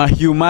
Mahiu.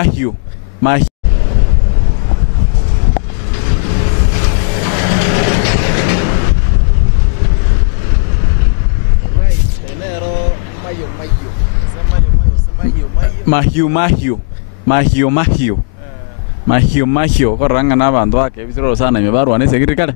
Mahiu. Koranga na bantu wake bisiro sana imebarwa ne sekirikale. I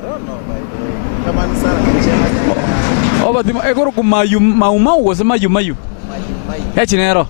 don't know by the way. Kama ni sana kanishema. Oba ekoro ku mau wose mayu. Echinero.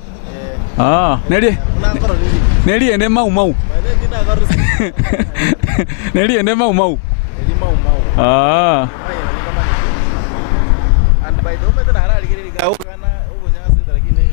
Neli. Unakoro nini? Neli ene mau. Bale dina garusi. Neli ene mau. Eli mau. And by the way tena harali kile gao kana ubunyasi lakini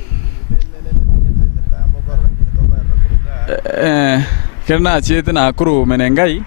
kerna chete na kuru menengai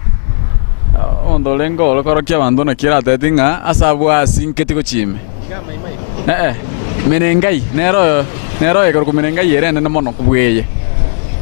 ondolengo lokorokia bandu na kira tetinga asabwa sinketi ko chime menengai nero ekoro menengai yere nene mono kubweye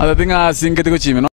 atetinga sinketi ko chime no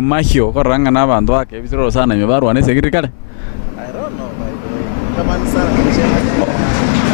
Mahiu. Koranga na bantu wake bisiro sana imebarwa ne sekirikale. I don't know by the way. Kama ni sana kanishema.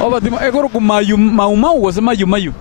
Oba ekoro ku mau wose mayu.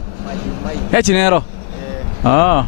Echinero.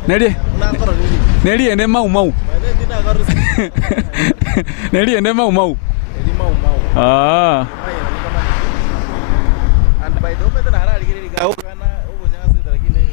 Neli. Unakoro nini? Neli ene mau. Bale dina garusi. Neli ene mau. Eli mau. And by the way tena harali kile gao kana ubunyasi lakini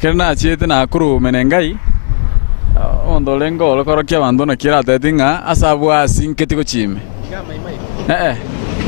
kerna chete na kuru menengai ondolengo lokorokia bandu na kira tetinga asabwa sinketi ko chime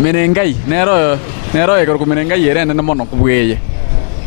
menengai nero ekoro menengai yere nene mono kubweye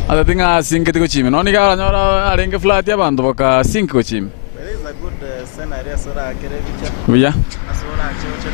atetinga sinketi ko chime no ni gara nyora arenge flat ya bandu baka sink ko chime. There is a good scenario sora kerevicha. Uya Asora chocho.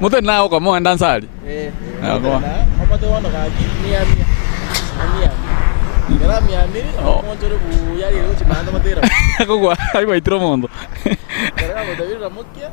Mute nao kwa mo ndansali. Kwa. Omote wono ka mia. Era mia monjore bu yari uchi manda matera. Kwa aiwa itro mondo. Era mo davira mokia.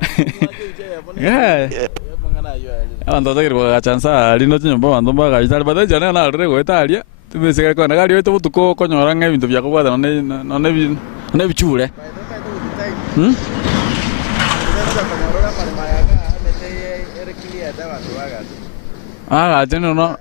Mangana yo. Ando tagir kwa chansa lino nyomba bando baga itali bada jana na rego italia. Tumeseka kwa ngali wetu butuko konyoranga ibintu bya kubada none bichule.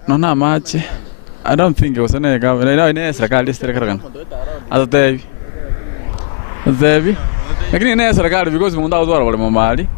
No na mache. I don't think it was any government. No, serikali kan. Ata tevi. Lakini ne serikali because munda uzora wale mambali.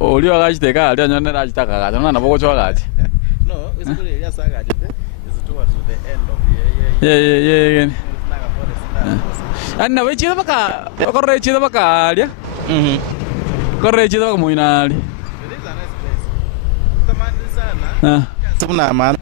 Oli wakajiteka ali anyone rajitaka kati. Nona naboko chwa kati. No, it's good ya saga jite. It's towards the end of the Yeah. Anna we chida baka. Korre chida baka alia. Korre chida baka muinali. It is a nice place. Tamani sana. Sabuna man.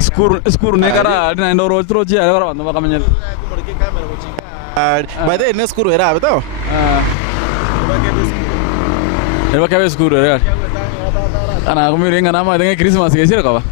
Skuru ne kara na ndo rojo ya kara bando baka menyel. Kumurike kamera kuchinga. By the ne skuru era beto. Eba kabe skuru era. Ana kumiringa na ma dengan Christmas ke sira ka ba.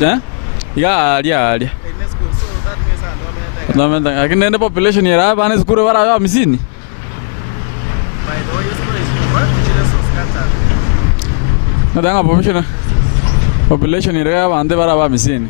Ya. No me dan. Aquí nene population era bana skuru bara misini. By the way, skuru is what? Chile so scatter. No dan population era bande bara misini.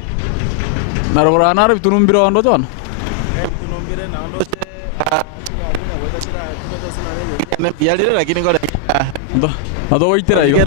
Narogora na tunumbiro ando ton. Tunumbire na ando ne bialire lakini ngora ado waitira yo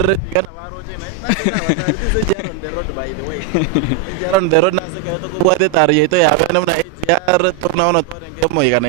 jaron the road na se ka to buat tar ye to ya na na jar to na ono to mo igana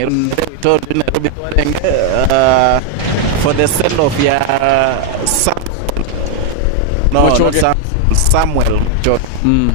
to Nairobi to for the sale of ya Samuel George no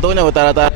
to nya utara tar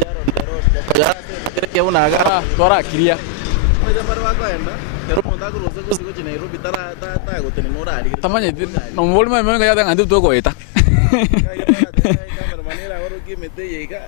jaron the road ya una aga tora kiria tamanya no volme me ya dan andu to goita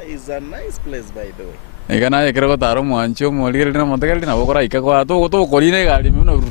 is a nice place by the way. Egana creo que taro muancho molir na montagal na bokora ika ko to korine gali no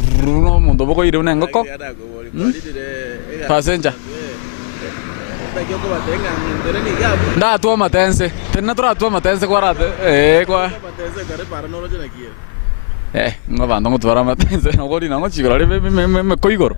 mundo boko ire una ngoko passenger Ndatua matense. Tena turatua matense kwa rate. Kwa. Ngabanda ngutwara matense nogori nango chigora me koigoro.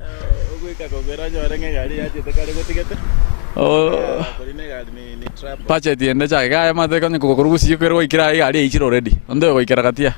Pache tiende chake kaya mate kanye kukurugusi kwero ikira gari ichiro ready. Onde go ikira katia.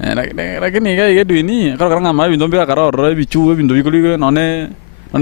Lakini ga gedwini karo karanga ma bindo mbira karo ro bichu bindo bikuli none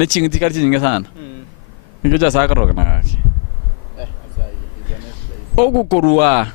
chingiti kari chinga sana. Niko ja sakaro kana kaki. Ogu korua.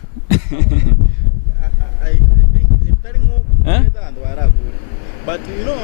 But you know, I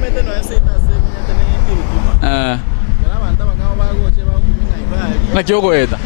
met no say na say na kioko eta.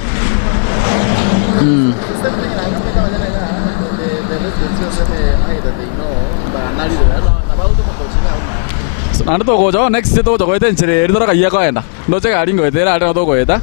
Nando to gojo next to to goite nchere ridora kaiya ko enda. No che gari ngoitera ari no to goita.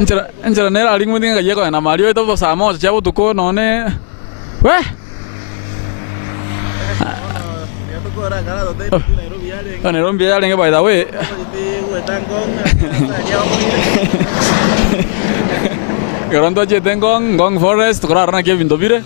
Nchere nera ari ngudinga kaiya ko enda Mario to samo chabo tuko none. We. Nairobi ya lenge by the way. Garonto je tengong Ngong Forest kurarana ke bindo bire.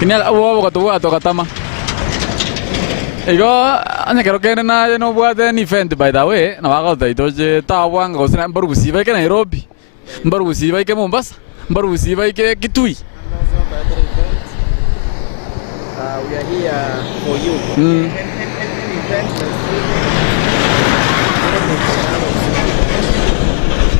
Kini wo ko to katama. Ego anya kero kene na no buat an event by the way. Na wako to itoje tawang ko sina barusi ba ke Nairobi. Barusi ba ke Mombasa. Barusi ba ke Kitui. We are here for you.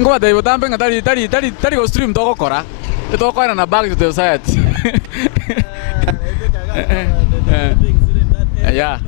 Ngoba dai botambe tari go stream to kokora. To ko na back to the society. Yeah.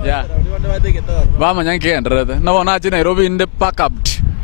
Vamos nyanke ndrede. Na bona chi Nairobi inde pack up.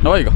No igo.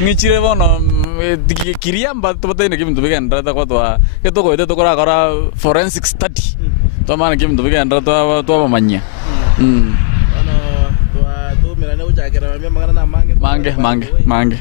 Ngichire bono kiriamba to botene kim to begin rata kwa to ko ite to kora forensic study to mana kim to begin rata to manya to mira ne uja kera mangana mange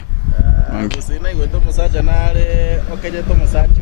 sina igo to musacha nale okeje to musacho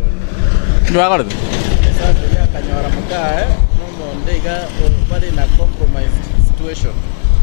ndo agora ya kanyora maka no mondega bali na compromise situation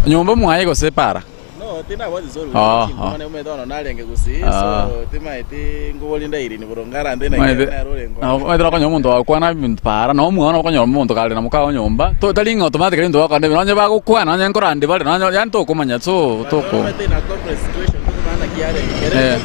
nyomba mwaye go separa tina wazi zori ngone umedono nalenge kusi so tima iti ngubolinda iri ni burongara ndena ina rolengo na edra kanyo muntu akwana bintu para no mwana kanyo muntu kale na mukawo nyomba to talinga automatically ndo akande nonye ba kukwana nonye nkorande bale nonye yanto kumanya so toko tina complex situation tukana kiale ngere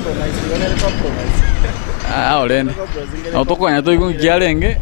compromise olende otoko nya to ikungi kialenge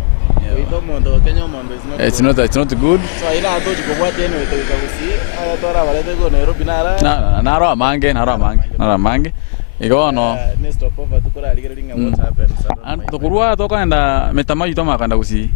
it's not good. So ila ato jikobwa tena wetu kusi atora balete go Nairobi naro mange igo no next of over tukora aligere ringa what happened and to kurua to kaenda metamayo to makanda kusi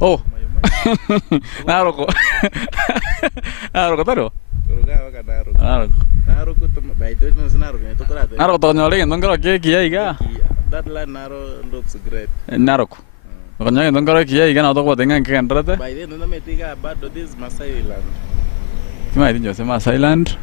oh naroko taro naroko to baito no sinaro to kora naroko to nyole ngongero ke kiaiga that line narrow looks great. Naroko. Kanya ndongara kiya igana to kwa tenga kendrate. By then ndo metiga bado this Masai Island. Kima idinjo se Masai Island.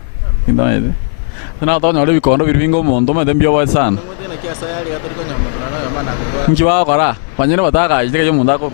Kinda ide. Sana to nyole bikondo birvingo mondo me dembio wa sana. Ngote na kia sayali gatori ko nyambo na mana ko. Njiwa kora. Panyene bataka ide yo munda ko.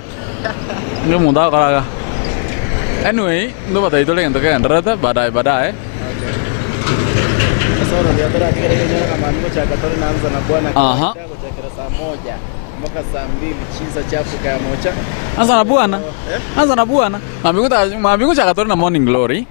Yo munda kora. Anyway, ndo batai to lenge to kendrate badai. Sasa ndio tara kile kile kama nimo cha gatori naanza na bwana kwa saa moja mpaka saa 2 chiza chafu kaya mocha. Anza na bwana. Mambingu cha gatori na Morning Glory.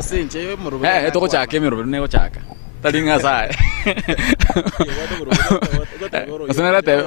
Sinche yewe murubu. Toko chake murubu nego chaka. Talinga sai. Osana te.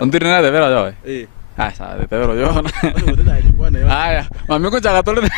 Ondiri na te vera yo. Sa te vero yo. Mambingu cha gatori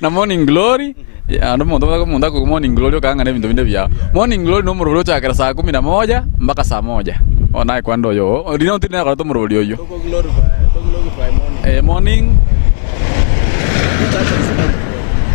na Morning Glory. Ano munda ko Morning Glory kanga ne bintu bya. Morning Glory no murubu chakira saa 11 mpaka saa 1. Ona kwando yo. Ndino tina ko to murubu yo. To glorify morning.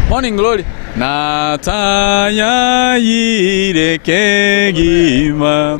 Morning Glory. Na taya ire kegima.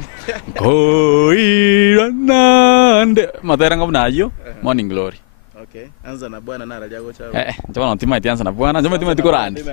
Koira nande. Matera ngomnayo. Morning Glory. Okay, anza na bwana na raja gocha. Njoo na tima itianza na bwana. Njoo tima tikorandi.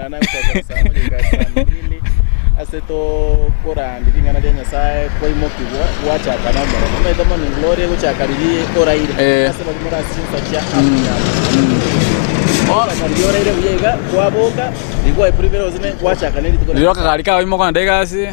aseto korandi ringana rya nyasaye kwa imokigwa gwachaka na mbere no ndo morning glory guchaka riri koraire ase bagimura sinsa kya oraire buyega kwaboka igwa privero zine gwachaka neri tukora riro kagari kawe imo kwande gasi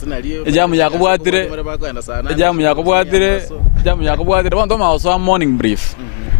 sinaliyo ejamu yakubwatire bondo maoso morning brief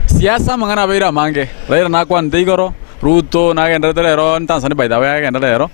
siasa mangana beira mange raira nakwa ndeigoro Ruto nagenda rero Tanzania by the way agenda rero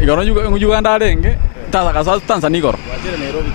igoro Uganda arenge tazakaso Tanzania igoro wajira Nairobi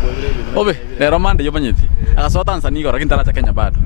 kwa obe rero mande yobanyiti akaso Tanzania igoro kintara cha Kenya bado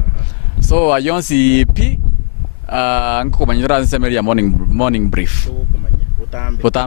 so ayonsi p nkukumanyira nsemeria morning brief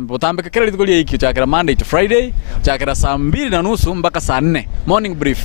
Butambe kakira litugoli iki chakira Monday to Friday chakira saa 2:30 mpaka saa 4 morning brief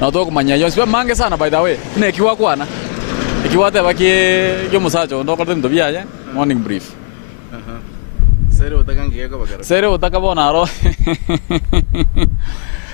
na to kumanya yonsi mange sana by the way ne kiwa kwana ikiwa te baki yo musacho ndo kwa ndo bia morning brief sere utakabona ro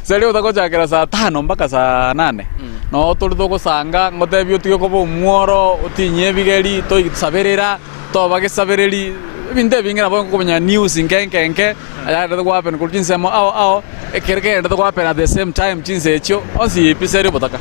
sere utako chakira saa 5 mpaka saa 8 no tulito kusanga ngote byutiko ko muoro utinye bigeri to saberera to bagesabereri binde bingira bo kumenya news nkenke ayada ko happen ko jinsemo ao ekerke ndo ko happen at the same time jinse echo osi pisere botaka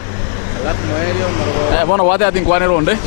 bona wate ati nkwane ronde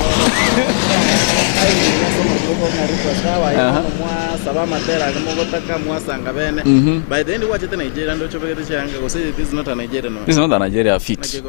by the end watch it Nigeria ndo chobegete changa go say this is not a Nigerian one. This is not a Nigeria fit.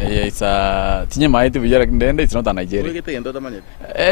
It's a tinye maite bijara ndende it's not a Nigeria. Wegete ndo tamanye.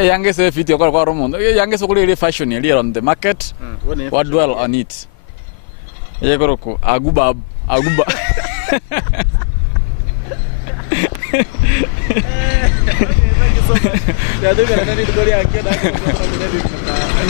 Yange se fit yokora kwa romundo. Yange so kuli fashion here on the market. What dwell on it. Yegoroko aguba.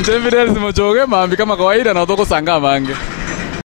Ntemvirezi mochoge mambi kama kawaida na utoko sanga mange.